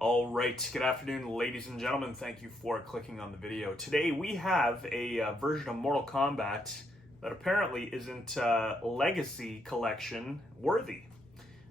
All right, good afternoon, ladies and gentlemen. Thank you for clicking on the video. Today we have a version of Mortal Kombat that apparently isn't Legacy Collection worthy.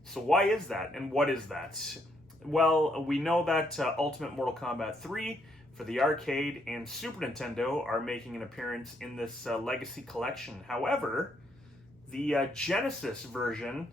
So why is that, and what is that? Well, we know that Ultimate Mortal Kombat 3 for the arcade and Super Nintendo are making an appearance in this Legacy Collection. However, the Genesis version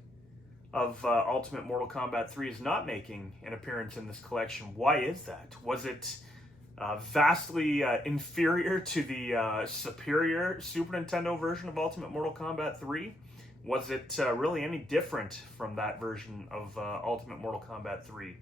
of Ultimate Mortal Kombat 3 is not making an appearance in this collection. Why is that? Was it vastly inferior to the superior Super Nintendo version of Ultimate Mortal Kombat 3? Was it really any different from that version of Ultimate Mortal Kombat 3?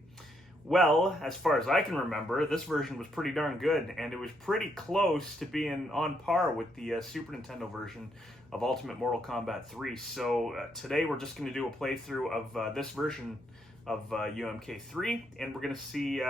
Well, as far as I can remember, this version was pretty darn good, and it was pretty close to being on par with the Super Nintendo version of Ultimate Mortal Kombat 3. So today we're just going to do a playthrough of this version of UMK3, and we're going to see,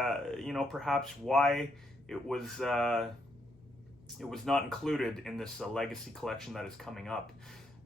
perhaps why it was not included in this Legacy Collection that is coming up.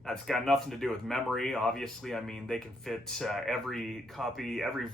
That's got nothing to do with memory, obviously. I mean, they can fit every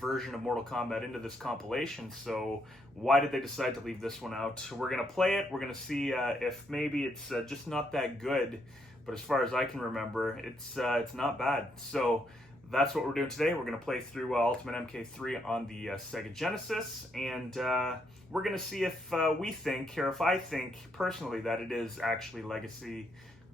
version of Mortal Kombat into this compilation, so why did they decide to leave this one out? We're going to play it, we're going to see if maybe it's just not that good, but as far as I can remember, it's not bad. So that's what we're doing today. We're going to play through Ultimate MK3 on the Sega Genesis, and we're going to see if we think, or if I think personally, that it is actually Legacy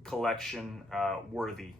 Collection worthy.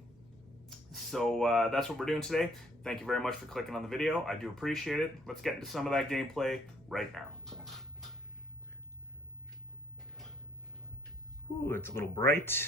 So that's what we're doing today. Thank you very much for clicking on the video. I do appreciate it. Let's get into some of that gameplay right now. Ooh, it's a little bright.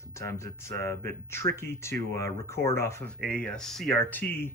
Sometimes it's a bit tricky to record off of a CRT.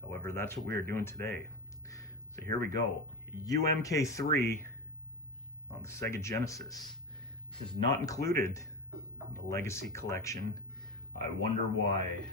However, that's what we are doing today. So here we go. UMK3 on the Sega Genesis. This is not included in the Legacy Collection. I wonder why.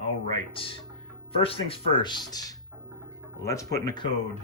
All right. First things first. Let's put in a code.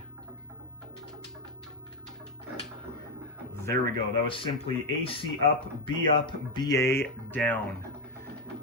There we go. That was simply AC up, BA down.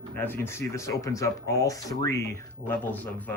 And as you can see, this opens up all three levels of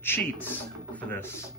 cheats for this.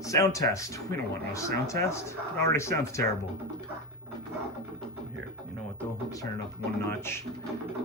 Sound test. We don't want no sound test. It already sounds terrible. Here, you know what though? Let's turn it up one notch.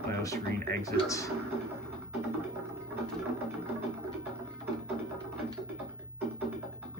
IO screen exit.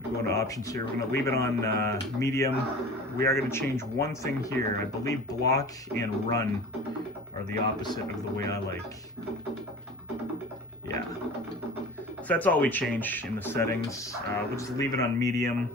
Go into options here. We're going to leave it on medium. We are going to change one thing here. I believe block and run are the opposite of the way I like. Yeah. So that's all we change in the settings. We'll just leave it on medium.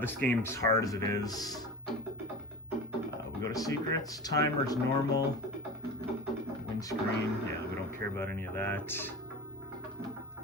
This game's hard as it is. We go to secrets. Timer's normal. Windscreen. Yeah, we don't care about any of that.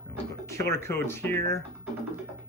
And we'll go to killer codes here.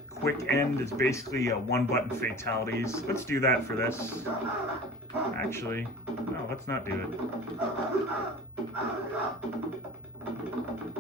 Quick end is basically one button fatalities. Let's do that for this. Actually, no, let's not do it.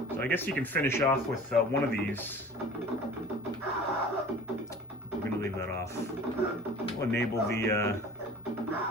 So I guess you can finish off with one of these. We're gonna leave that off. We'll enable the,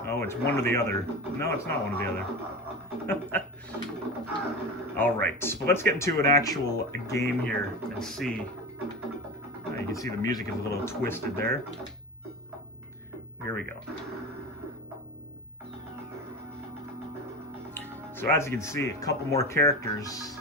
oh, it's one or the other. No, it's not one or the other. All right, but let's get into an actual game here and see. You can see the music is a little twisted there. Here we go. So as you can see, a couple more characters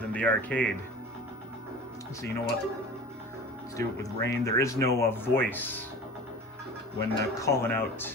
than the arcade. So you know what? Let's do it with Rain. There is no voice when calling out.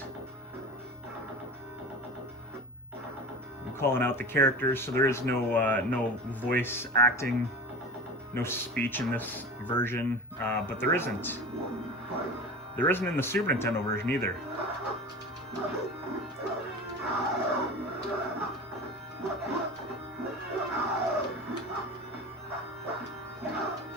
I'm calling out the characters, so there is no voice acting. No speech in this version, but there isn't. There isn't in the Super Nintendo version either.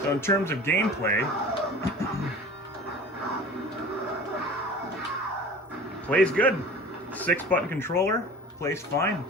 So in terms of gameplay, it plays good. 6-button controller, plays fine.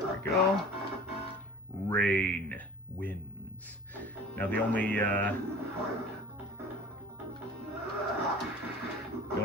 There we go. Rain wins. Now the only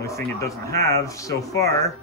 thing it doesn't have so far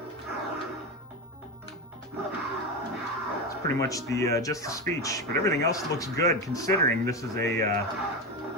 It's pretty much the just the speech, but everything else looks good considering this is a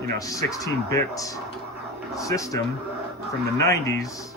you know, 16-bit system from the 90s.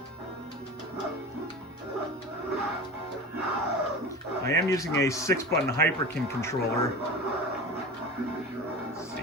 I am using a 6-button Hyperkin controller. Let's see.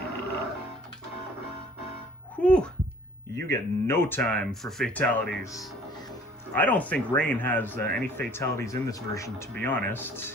Whew! You get no time for fatalities. I don't think Rain has any fatalities in this version, to be honest.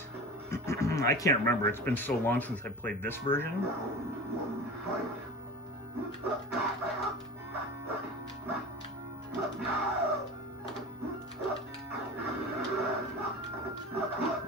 I can't remember. It's been so long since I played this version.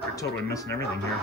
You're totally missing everything here.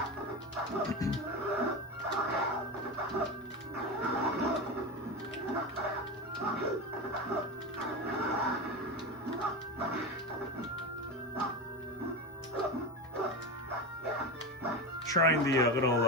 Trying the little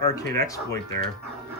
arcade exploit there.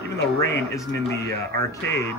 Even though Rain isn't in the arcade.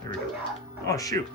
There we go. Oh, shoot.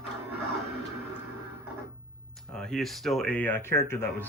He is still a character that was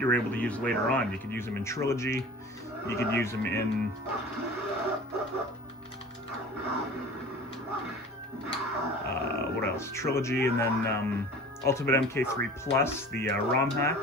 you were able to use later on. You could use him in Trilogy. You could use him in what else? Trilogy, and then Ultimate MK3 Plus, the ROM hack.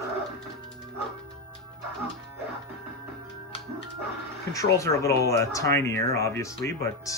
Controls are a little tinier, obviously, but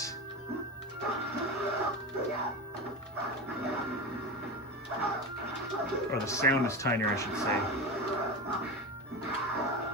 or the sound is tinier, I should say.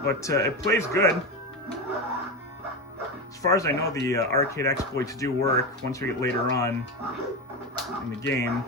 But it plays good. As far as I know, the arcade exploits do work once we get later on in the game.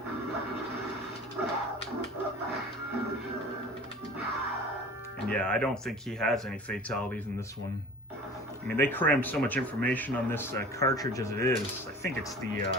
And yeah, I don't think he has any fatalities in this one. I mean, they crammed so much information on this cartridge as it is. I think it's the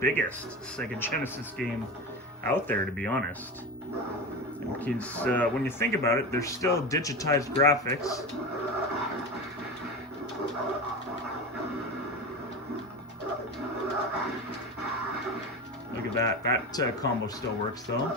biggest Sega Genesis game out there, to be honest. Because when you think about it, there's still digitized graphics. Look at that. That combo still works, though.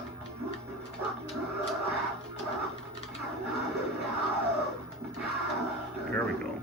There we go.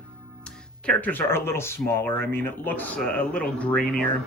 Characters are a little smaller. I mean, it looks a little grainier.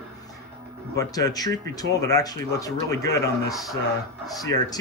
But truth be told, it actually looks really good on this CRT.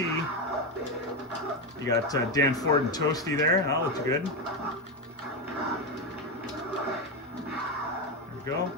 You got Dan Ford and Toasty there. That looks good. There we go.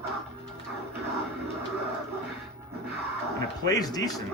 And it plays decent.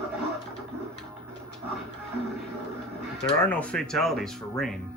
But there are no fatalities for Rain.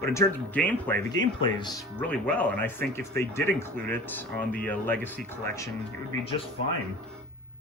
But in terms of gameplay, the game plays really well, and I think if they did include it on the Legacy Collection, it would be just fine.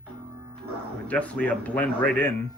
It would definitely blend right in.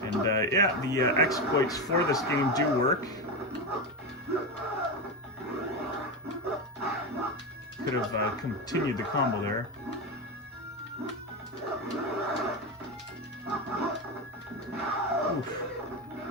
And yeah, the exploits for this game do work. Could have continued the combo there. Oof.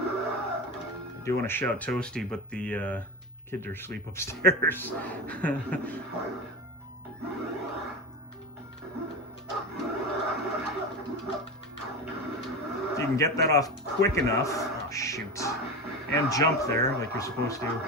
I do want to shout Toasty, but the kids are asleep upstairs. If you can get that off quick enough, oh shoot, and jump there like you're supposed to,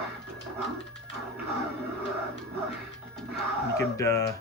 you could get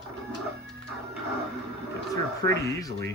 through pretty easily.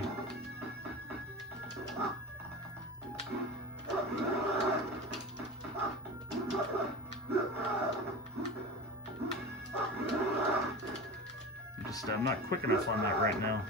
I'm not quick enough on that right now.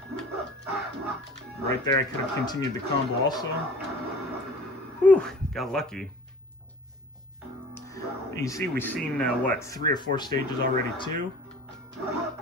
Right there, I could have continued the combo also. Whew, got lucky. You see, we've seen, what, 3 or 4 stages already, too? There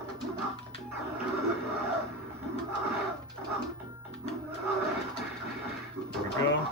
we go.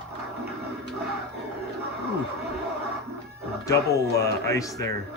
Ooh. Double ice there.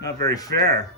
Not very fair.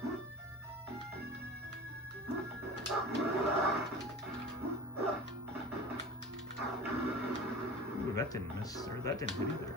Ooh, that didn't miss, or that didn't hit either.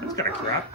That's kind of crap.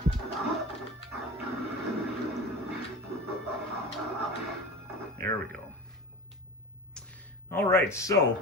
There we go. All right, so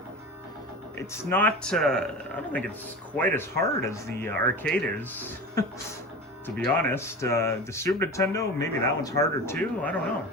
it's not, I don't think it's quite as hard as the arcade is, to be honest. The Super Nintendo, maybe that one's harder too, I don't know.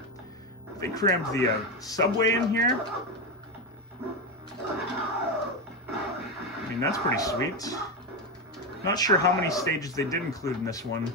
They crammed the subway in here. I mean, that's pretty sweet. Not sure how many stages they did include in this one.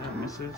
That misses.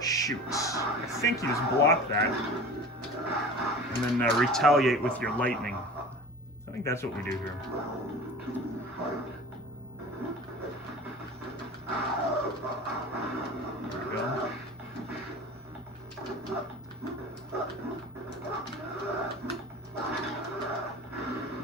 Shoot. I think you just block that and then retaliate with your lightning. I think that's what we do here. There we go.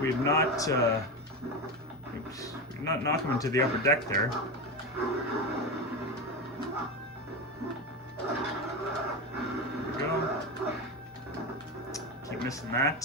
We did not, oops, we did not knock him into the upper deck there. There we go. Keep missing that.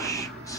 Shoot.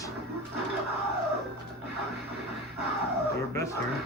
Do our best here.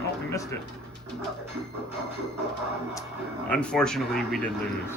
Oh, we missed it. Unfortunately, we did lose.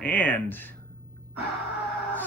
And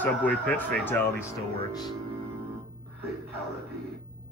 Subway Pit Fatality still works.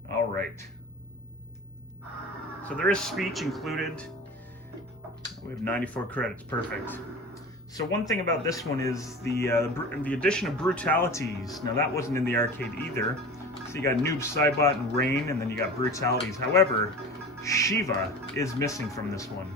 All right. So there is speech included. We have 94 credits, perfect. So one thing about this one is the addition of brutalities. Now that wasn't in the arcade either. So you got Noob Saibot and Rain, and then you got brutalities. However, Shiva is missing from this one.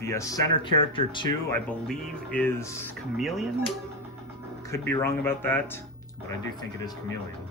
The center character too, I believe, is Chameleon. Could be wrong about that, but I do think it is Chameleon.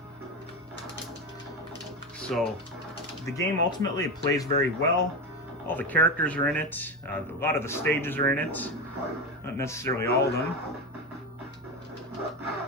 So the game ultimately, it plays very well. All the characters are in it. A lot of the stages are in it. Not necessarily all of them.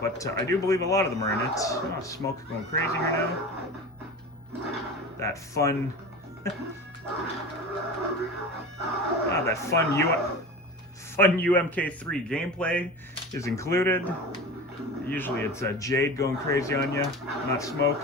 But I do believe a lot of them are in it. Oh, Smoke going crazy here now. That fun... that fun UMK3 gameplay is included. Usually it's Jade going crazy on you, not Smoke.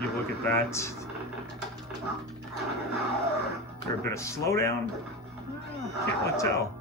You look at that. Is there a bit of slowdown? Can't really tell.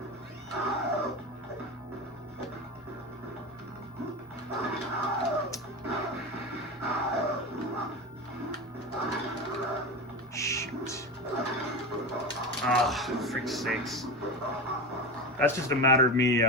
Shoot. Ah, frick's sakes. That's just a matter of me,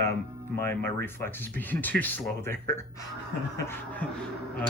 my reflexes being too slow there.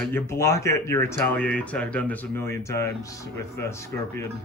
You block it, you retaliate. I've done this a million times with Scorpion.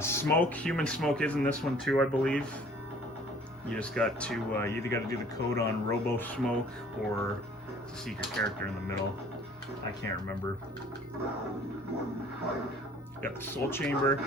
Smoke, Human Smoke is in this one too, I believe. You just got to, you either got to do the code on Robo Smoke or it's a secret character in the middle. I can't remember. Got the Soul Chamber.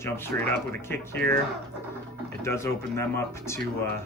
Jump straight up with a kick here. It does open them up to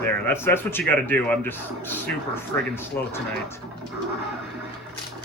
there, that's what you gotta do. I'm just super friggin' slow tonight.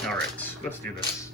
Alright, let's do this.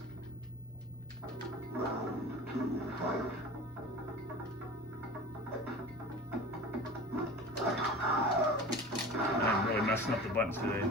I'm really messing up the buttons today.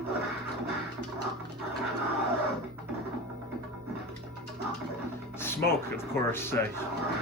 Smoke, of course.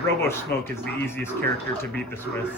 Robo Smoke is the easiest character to beat this with.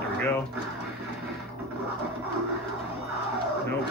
There we go. Nope.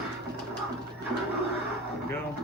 There we go.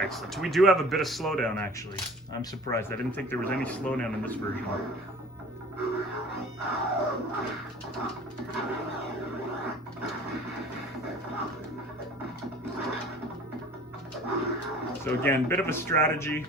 Excellent. We do have a bit of slowdown, actually. I'm surprised. I didn't think there was any slowdown in this version. So again, bit of a strategy.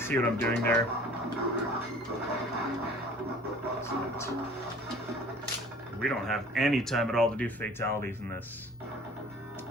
See what I'm doing there? We don't have any time at all to do fatalities in this.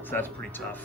So that's pretty tough.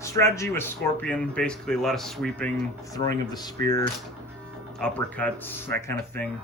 Strategy with Scorpion, basically a lot of sweeping, throwing of the spear, uppercuts, that kind of thing.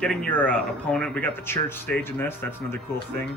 Getting your opponent, we got the church stage in this, that's another cool thing.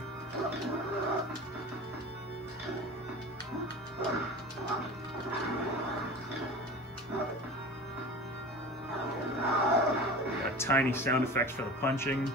Got tiny sound effects for the punching.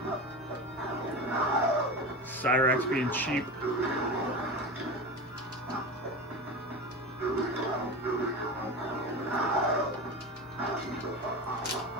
Cyrax being cheap.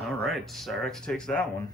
Alright, Cyrax takes that one.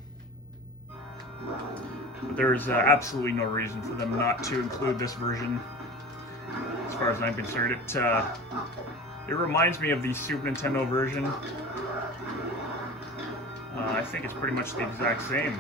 But there's absolutely no reason for them not to include this version, as far as I'm concerned. It reminds me of the Super Nintendo version. I think it's pretty much the exact same.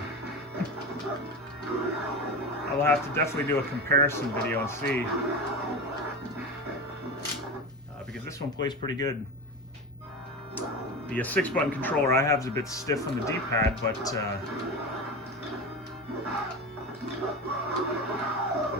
I will have to definitely do a comparison video and see. Because this one plays pretty good. The 6-button controller I have is a bit stiff on the D-pad, but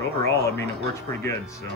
overall, I mean, it works pretty good, so.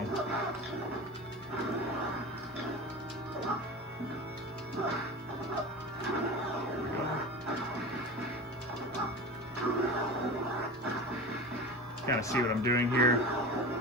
Kind of see what I'm doing here.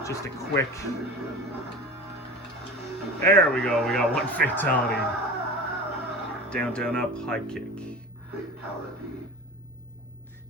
Just a quick. There we go. We got one fatality. Down, down, up, high kick.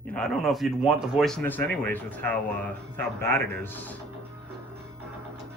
You know, I don't know if you'd want the voice in this anyways with how bad it is.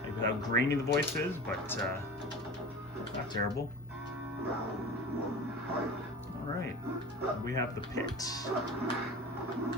Like with how grainy the voice is, but not terrible. Alright, we have the pit.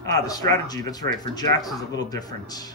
Ah, the strategy, that's right, for Jax is a little different.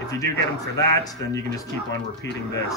If you do get him for that, then you can just keep on repeating this.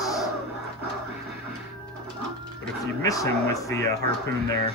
But if you miss him with the harpoon there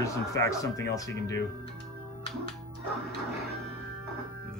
is in fact something else you can do.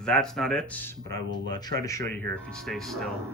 That's not it, but I will try to show you here if you stay still.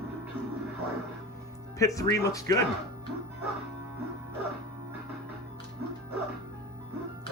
Pit 3 looks good.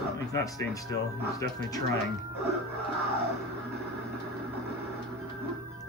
Well, he's not staying still, he's definitely trying.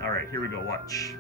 Alright, here we go, watch.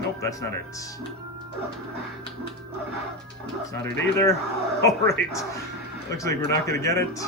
Nope, that's not it. That's not it either. Alright, looks like we're not going to get it.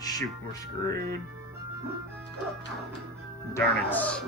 Shoot, we're screwed. Darn it. Let's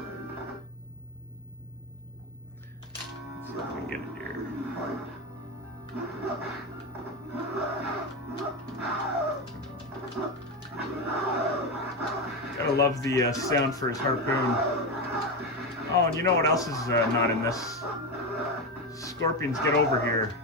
see if we can get it here. Gotta love the sound for his harpoon. Oh, and you know what else is not in this? Scorpions, get over here.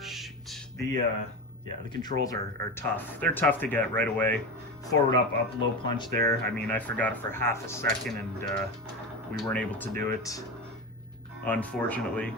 Shoot. The controls are tough. They're tough to get right away. Forward, up, up, low punch there. I mean, I forgot it for half a second and we weren't able to do it, unfortunately.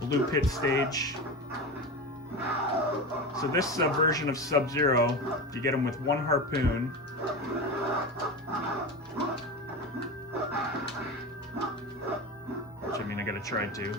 Blue pit stage. So this version of Sub-Zero, you get him with one harpoon. Which, I mean, I gotta try to.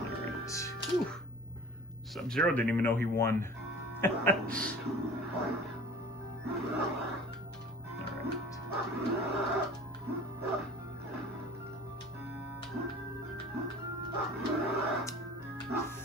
Alright. Sub-Zero didn't even know he won. Alright.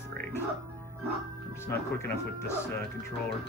Frig. I'm just not quick enough with this controller.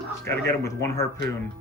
Just gotta get him with one harpoon.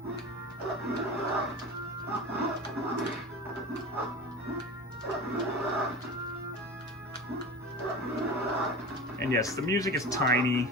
And yes, the music is tiny.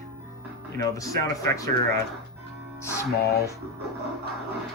You know, the sound effects are small.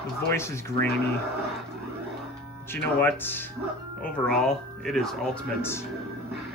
The voice is grainy. But you know what? Overall, it is ultimate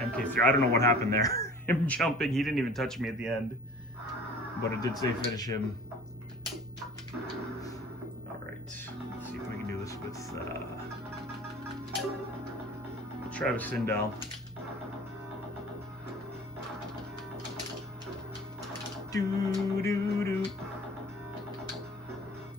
MK3. I don't know what happened there. Him jumping, he didn't even touch me at the end. But it did say finish him. Alright, let's see if we can do this with Travis Sindel. Do.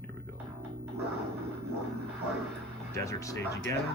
Here we go. Desert stage again.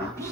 Oops.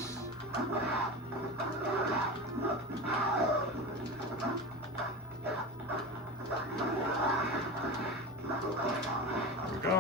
There we go.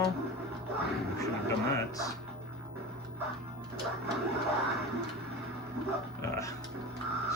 Should have done that.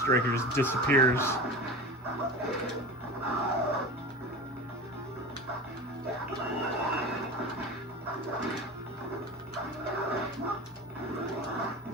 Striker just disappears.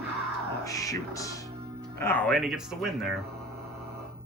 Oh, shoot. Oh, and he gets the win there.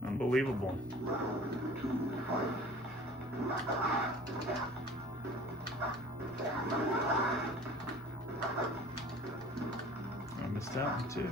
Unbelievable. I missed that one too.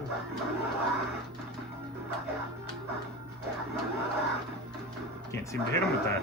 Can't seem to hit him with that.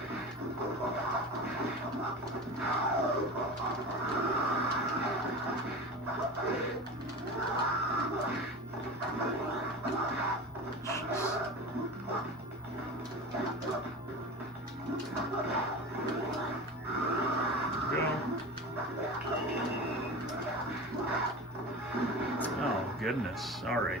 Goodness. All right.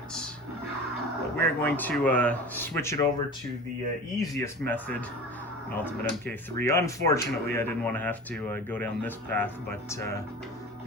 But we're going to switch it over to the easiest method in Ultimate MK3. Unfortunately, I didn't want to have to go down this path, but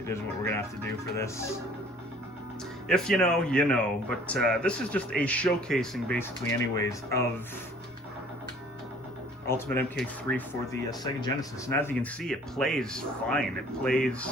it is what we're going to have to do for this. If you know, you know. But this is just a showcasing, basically, anyways, of Ultimate MK3 for the Sega Genesis. And as you can see, it plays fine. It plays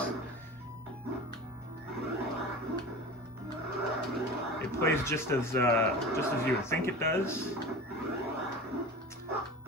just as you would think it does.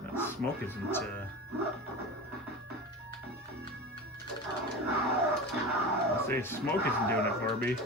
That smoke isn't. I'll say smoke isn't doing it for me.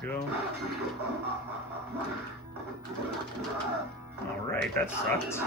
Go. All right, that sucked.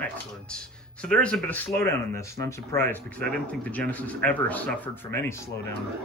Excellent. So there is a bit of slowdown in this, and I'm surprised because I didn't think the Genesis ever suffered from any slowdown.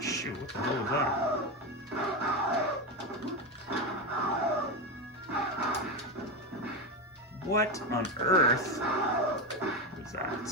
Shoot, what the hell was that? What on earth was that?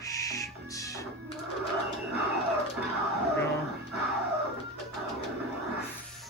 Shoot.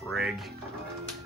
Frig.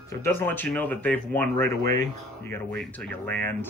So it doesn't let you know that they've won right away. You gotta wait until you land.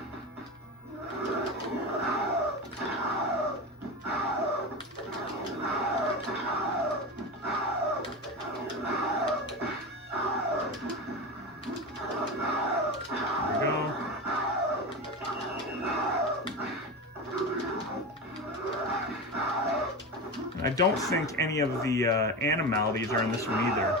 I don't think any of the animalities are in this one either.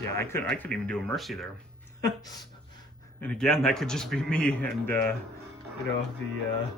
Yeah, I couldn't even do a mercy there. And again, that could just be me and you know, the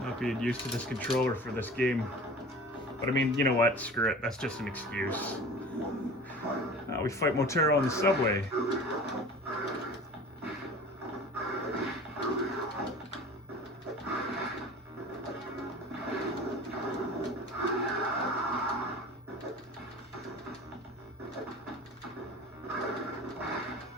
not being used to this controller for this game. But I mean, you know what? Screw it. That's just an excuse. We fight Motero on the subway.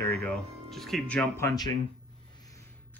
There you go. Just keep jump punching.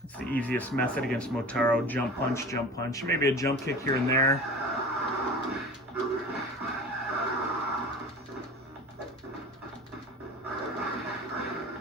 It's the easiest method against Motaro. Jump punch, jump punch. Maybe a jump kick here and there.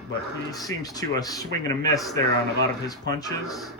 But he seems to swing and a miss there on a lot of his punches.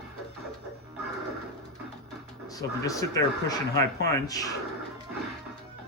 So if you just sit there pushing high punch,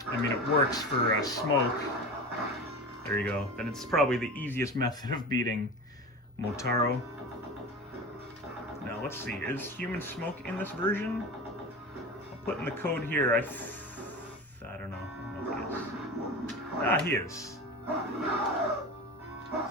I mean, it works for smoke. There you go. Then it's probably the easiest method of beating Motaro. Now let's see, is Human Smoke in this version? I'll put in the code here. I don't know if he is. Ah, he is.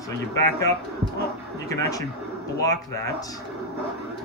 So you back up. Well, you can actually block that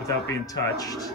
without being touched.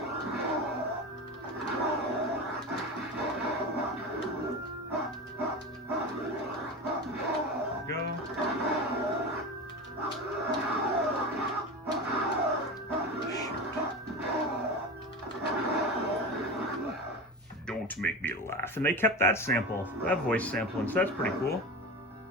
Don't make me laugh. And they kept that sample, that voice sample, and so that's pretty cool.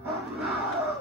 I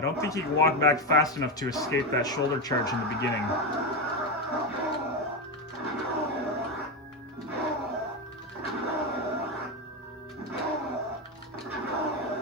don't think he can walk back fast enough to escape that shoulder charge in the beginning.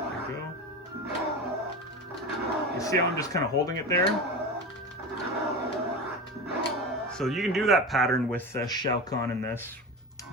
There you go. You see how I'm just kind of holding it there? So you can do that pattern with Shao Kahn in this,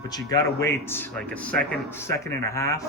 but you gotta wait like a second and a half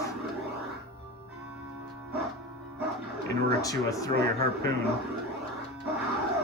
in order to throw your harpoon.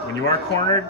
When you are cornered,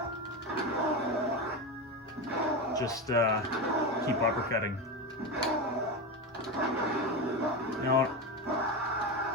just keep uppercutting. Now,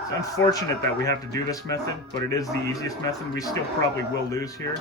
it's unfortunate that we have to do this method, but it is the easiest method. We still probably will lose here.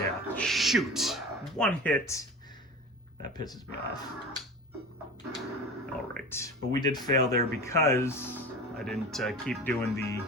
Yeah, shoot! One hit. That pisses me off. Alright, but we did fail there because I didn't keep doing the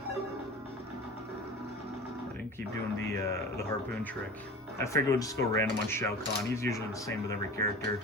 harpoon trick. I figured we'll just go random on Shao Kahn. He's usually the same with every character.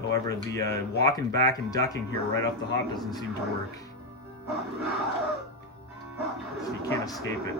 However, the walking back and ducking here right off the hop doesn't seem to work. So you can't escape it.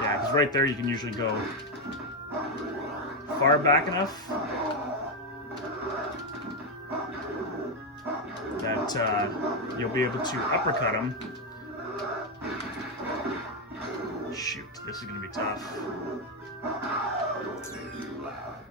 Yeah, because right there you can usually go far back enough that you'll be able to uppercut him. Shoot, this is going to be tough.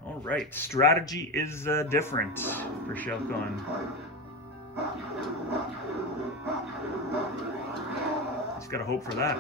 Alright, strategy is different for Shao Kahn. Just gotta hope for that.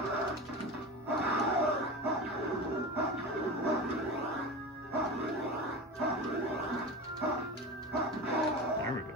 There we go.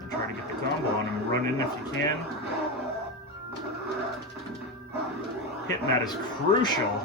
And try to get the combo on him. Run in if you can. Hitting that is crucial.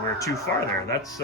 We're too far there. That's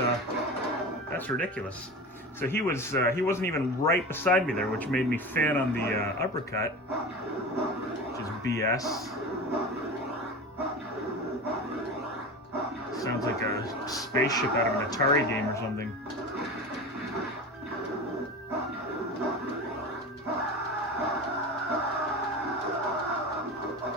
ridiculous. So he wasn't even right beside me there, which made me fan on the uppercut, which is BS. Sounds like a spaceship out of an Atari game or something.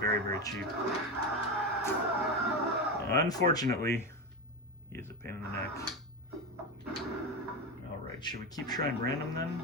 Very, very cheap. Unfortunately, he is a pain in the neck. Alright, should we keep trying random then?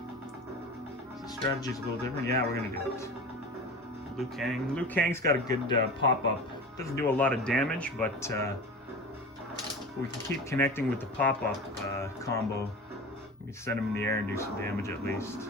The strategy's a little different. Yeah, we're gonna do it. Liu Kang. Liu Kang's got a good pop-up. Doesn't do a lot of damage, but we can keep connecting with the pop-up combo. We can send him in the air and do some damage at least.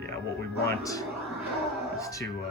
Yeah, what we want is to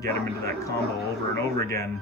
get him into that combo over and over again.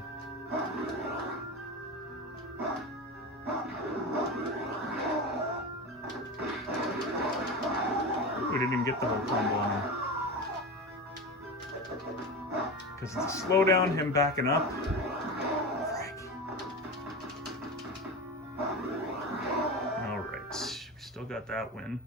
We didn't even get the whole combo on him. Because it's a slowdown, him backing up. Still got that win.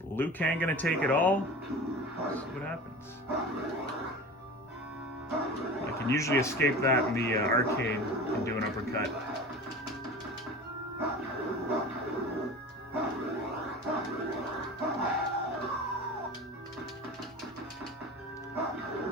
Liu Kang gonna take it all? Let's see what happens. I can usually escape that in the arcade and do an uppercut.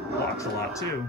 Blocks a lot too.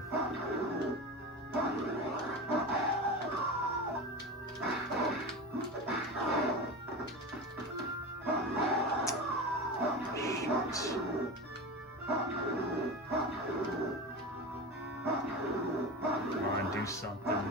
Come on, do something.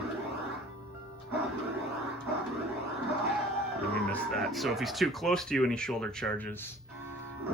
Let me miss that. So if he's too close to you and he shoulder charges,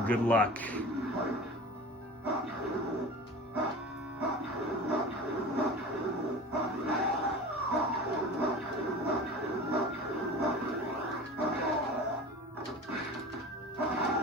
good luck.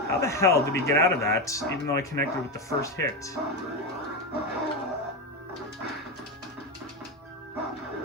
How the hell did he get out of that, even though I connected with the first hit?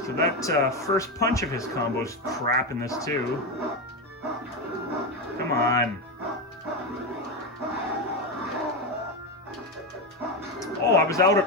So that first punch of his combo's crap in this too. Come on. Oh, I was out of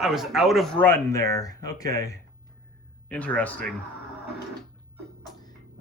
I was out of run there. Okay. Interesting.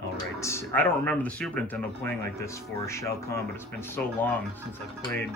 Alright. I don't remember the Super Nintendo playing like this for Shao Kahn, but it's been so long since I played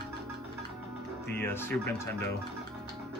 the Super Nintendo.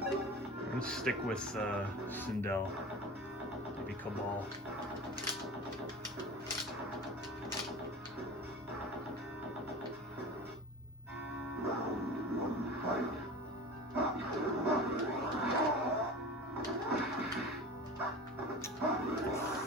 I'm gonna stick with Sindel. Maybe Cabal.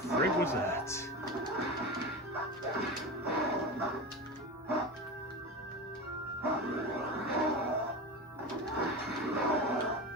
Frig was that?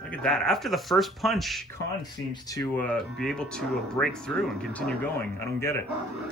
Look at that. After the first punch, Khan seems to be able to break through and continue going. I don't get it. Alright.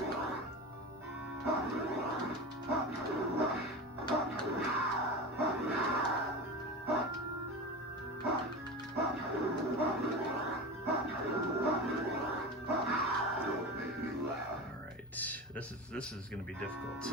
This is gonna be difficult.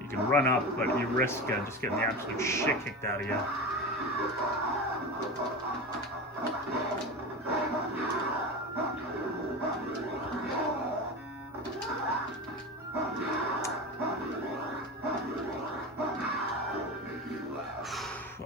You can run up, but you risk just getting the absolute shit kicked out of you.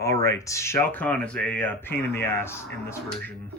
Alright, Shao Kahn is a pain in the ass in this version.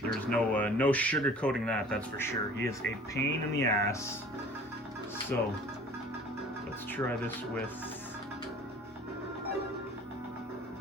There's no sugarcoating that, that's for sure. He is a pain in the ass. So, let's try this with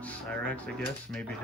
Cyrax, I guess. Maybe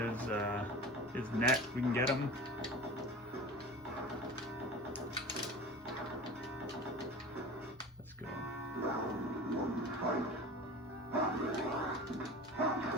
his net, we can get him. Let's go.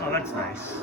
Oh, that's nice.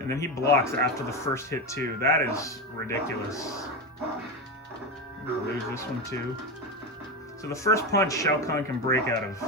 And then he blocks after the first hit too. That is ridiculous. I'm gonna lose this one too. So the first punch Shao Kahn can break out of.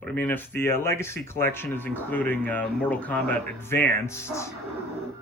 But I mean, if the Legacy Collection is including Mortal Kombat Advanced,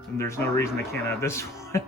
then there's no reason they can't have this one.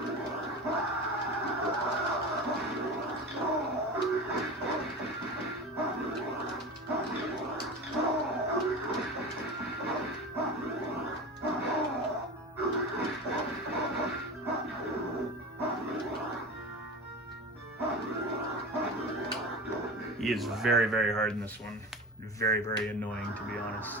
He is very, very hard in this one. Very, very annoying, to be honest.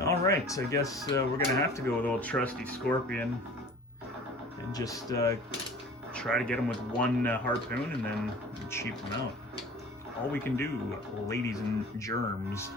Alright, I guess we're going to have to go with old trusty Scorpion. And just try to get him with one harpoon and then cheap him out. All we can do, ladies and germs.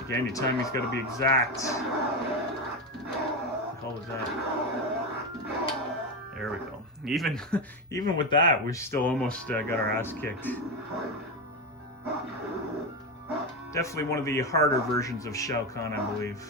Again, your timing's got to be exact. The hell hell was that? There we go. Even with that, we still almost got our ass kicked. Definitely one of the harder versions of Shao Kahn, I believe.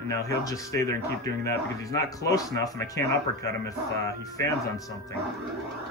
And now he'll just stay there and keep doing that because he's not close enough and I can't uppercut him if he fans on something.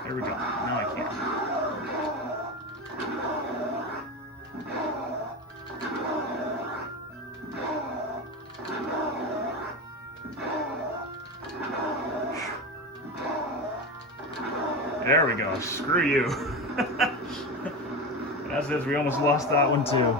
There we go. Now I can't. There we go. Screw you. As is, we almost lost that one too.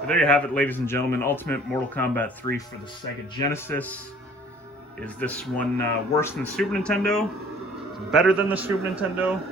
But there you have it, ladies and gentlemen. Ultimate Mortal Kombat 3 for the Sega Genesis. Is this one worse than the Super Nintendo? Better than the Super Nintendo?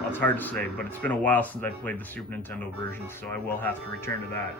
Well, it's hard to say, but it's been a while since I played the Super Nintendo version, so I will have to return to that.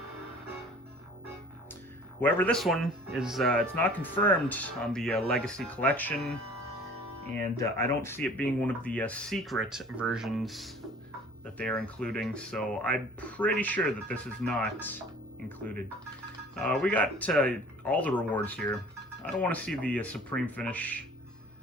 However, this one is it's not confirmed on the Legacy Collection, and I don't see it being one of the secret versions that they are including, so I'm pretty sure that this is not included. We got all the rewards here. I don't want to see the Supreme Finish.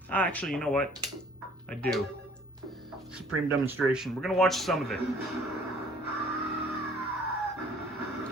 Actually, you know what? I do. Supreme Demonstration. We're going to watch some of it.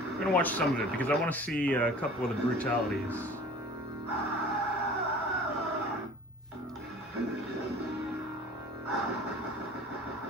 We're going to watch some of it because I want to see a couple of the brutalities.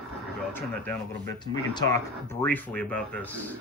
There we go. I'll turn that down a little bit and we can talk briefly about this.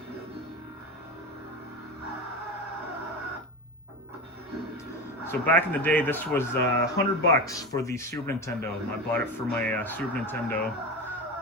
So back in the day, this was $100 for the Super Nintendo. I bought it for my Super Nintendo,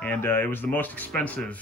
and it was the most expensive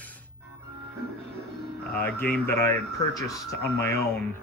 game that I had purchased on my own.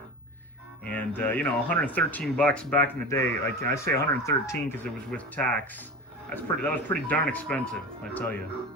And you know, $113 back in the day. Like I say, 113 because it was with tax. That was pretty darn expensive, I tell you.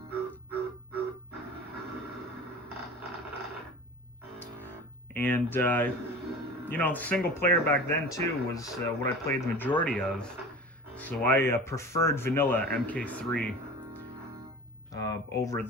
And you know, single player back then too was what I played the majority of. So I preferred vanilla MK3 over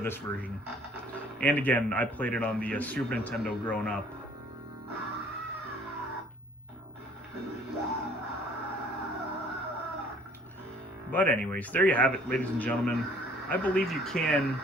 this version. And again, I played it on the Super Nintendo growing up. But anyways, there you have it, ladies and gentlemen. I believe you can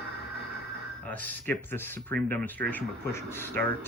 skip this Supreme Demonstration, but push and start.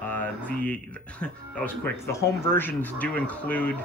That was quick. The home versions do include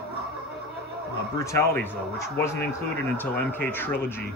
brutalities, though, which wasn't included until MK Trilogy.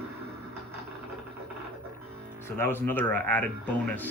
So that was another added bonus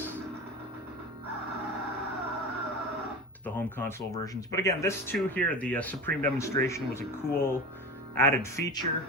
to the home console versions. But again, this too here, the Supreme Demonstration, was a cool added feature.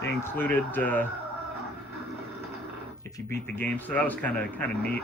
They included if you beat the game, so that was kind of neat.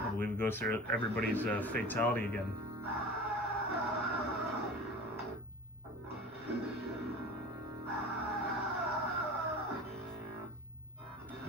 I believe it goes through everybody's fatality again.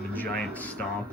The giant stomp.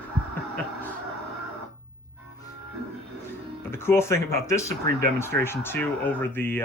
But the cool thing about this Supreme Demonstration too over the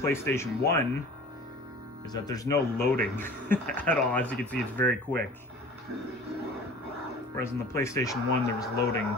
PlayStation 1 is that there's no loading at all. As you can see, it's very quick. Whereas in the PlayStation 1, there was loading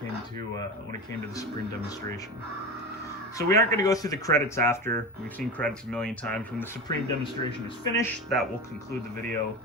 when it came to the Supreme Demonstration. So we aren't going to go through the credits after. We've seen credits a million times. When the Supreme Demonstration is finished, that will conclude the video.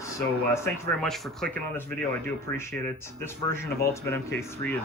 So thank you very much for clicking on this video. I do appreciate it. This version of Ultimate MK3 is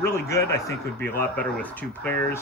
really good. I think it would be a lot better with two players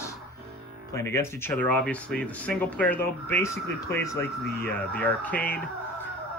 playing against each other, obviously. The single player, though, basically plays like the arcade,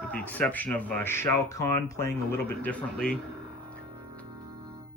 with the exception of Shao Kahn playing a little bit differently,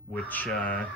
which, yeah,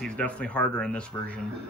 he's definitely harder in this version.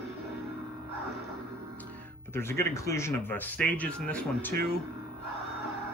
But there's a good inclusion of stages in this one, too,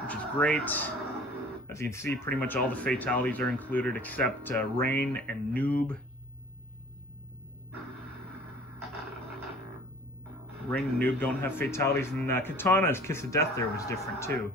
which is great. As you can see, pretty much all the fatalities are included except Rain and Noob. Rain and Noob don't have fatalities, and Katana's Kiss of Death there was different too.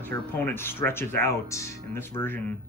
As her opponent stretches out, in this version,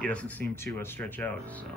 he doesn't seem to stretch out. So.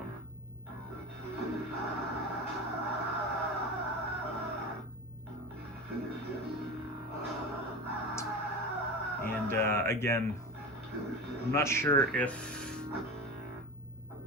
And again, I'm not sure if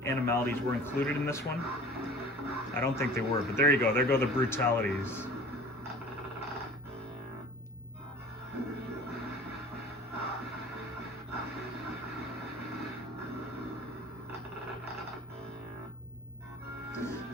animalities were included in this one. I don't think they were, but there you go. There go the brutalities.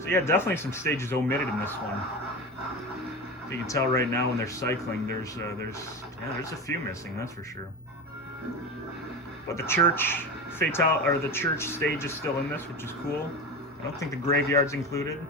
So yeah, definitely some stages omitted in this one. You can tell right now when they're cycling, there's a few missing, that's for sure. But the church the church stage is still in this, which is cool. I don't think the graveyard's included.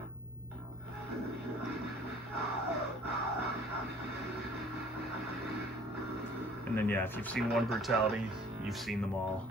And then yeah, if you've seen one brutality, you've seen them all.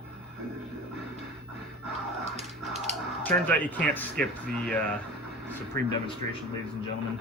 Turns out you can't skip the Supreme demonstration, ladies and gentlemen.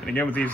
And again, with these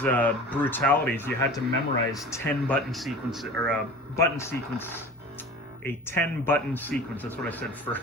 brutalities, you had to memorize 10 button sequences, or a 10 button sequence, that's what I said first.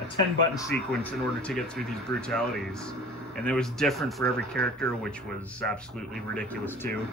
A 10 button sequence in order to get through these brutalities. And it was different for every character, which was absolutely ridiculous too.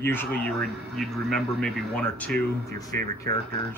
Usually you'd remember maybe one or two of your favorite characters.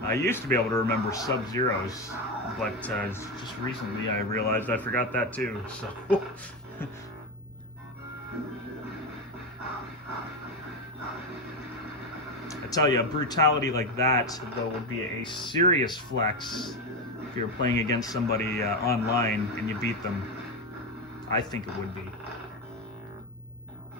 I used to be able to remember Sub-Zero's, but just recently I realized I forgot that too, so... I tell you, a brutality like that, though, would be a serious flex if you're playing against somebody online and you beat them. I think it would be.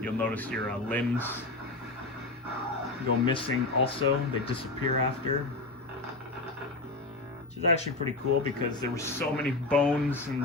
You'll notice your limbs go missing also. They disappear after. Which is actually pretty cool because there were so many bones and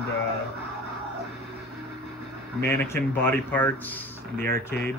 mannequin body parts in the arcade.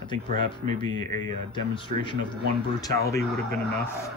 I think perhaps maybe a demonstration of one brutality would have been enough.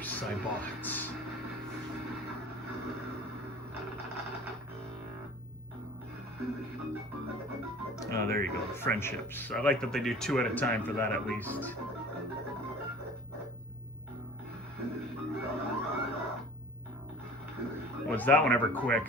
Cybots. Oh, there you go, the friendships. I like that they do 2 at a time for that at least. Was that one ever quick?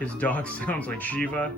His dog sounds like Shiva.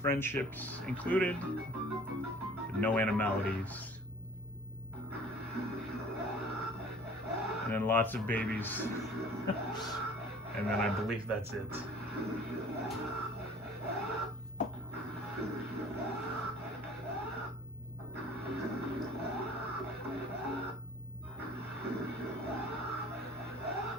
Friendships included, but no animalities. And then lots of babies. And then I believe that's it.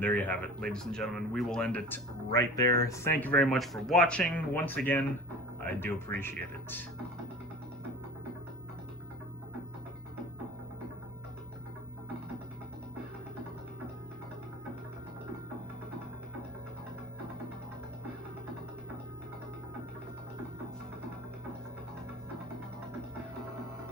There you have it, ladies and gentlemen. We will end it right there. Thank you very much for watching. Once again, I do appreciate it.